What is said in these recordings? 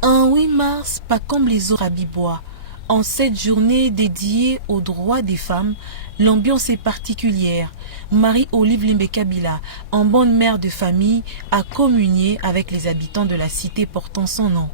Un 8 mars, pas comme les autres Abibois. En cette journée dédiée aux droits des femmes, l'ambiance est particulière. Marie-Olive Lembe Kabila, en bonne mère de famille, a communié avec les habitants de la cité portant son nom.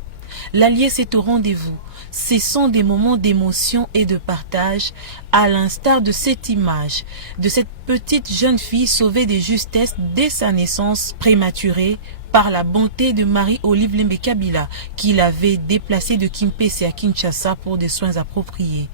L'Alliance est au rendez-vous. Ce sont des moments d'émotion et de partage, à l'instar de cette image, de cette petite jeune fille sauvée de justesse dès sa naissance prématurée par la bonté de Marie-Olive Lembe Kabila, qui l'avait déplacée de Kimpese à Kinshasa pour des soins appropriés.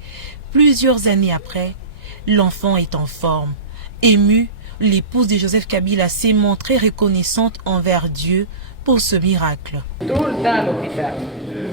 Plusieurs années après, l'enfant est en forme. Émue, l'épouse de Joseph Kabila s'est montrée reconnaissante envers Dieu pour ce miracle. Tout le temps à l'hôpital,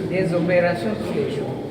des opérations tous les jours.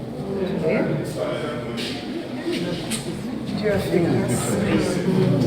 Dieu a fait grâce.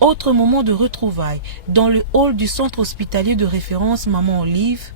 Autre moment de retrouvailles, dans le hall du centre hospitalier de référence Maman Olive,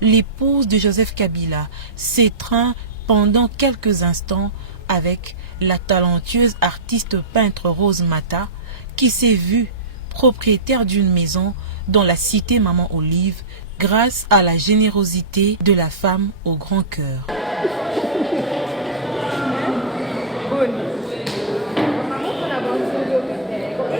l'épouse de Joseph Kabila s'étreint pendant quelques instants avec la talentueuse artiste peintre Rose Mata, qui s'est vue propriétaire d'une maison dans la cité Maman Olive grâce à la générosité de la femme au grand cœur.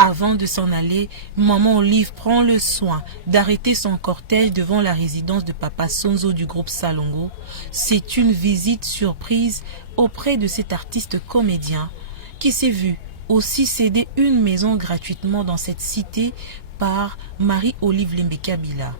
Avant de s'en aller, Maman Olive prend le soin d'arrêter son cortège devant la résidence de Papa Sonzo du groupe Salongo. C'est une visite surprise auprès de cet artiste comédien qui s'est vu aussi céder une maison gratuitement dans cette cité par Marie-Olive Lembe Kabila.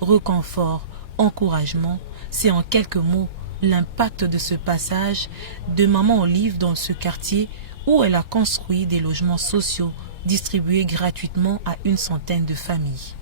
Reconfort, encouragement, c'est en quelques mots l'impact de ce passage de Maman Olive dans ce quartier où elle a construit des logements sociaux distribués gratuitement à une centaine de familles.